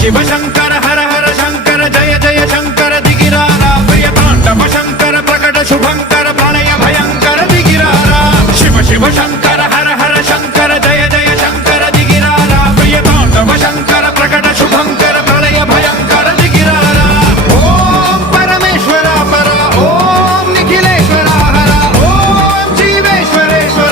शिव शंकर हर हर शंकर जय जय शंकर दिगिरारा प्रिय तांडव शंकर प्रकट शुभंकर प्रणय भयंकर दिगिरारा शिव शिव शंकर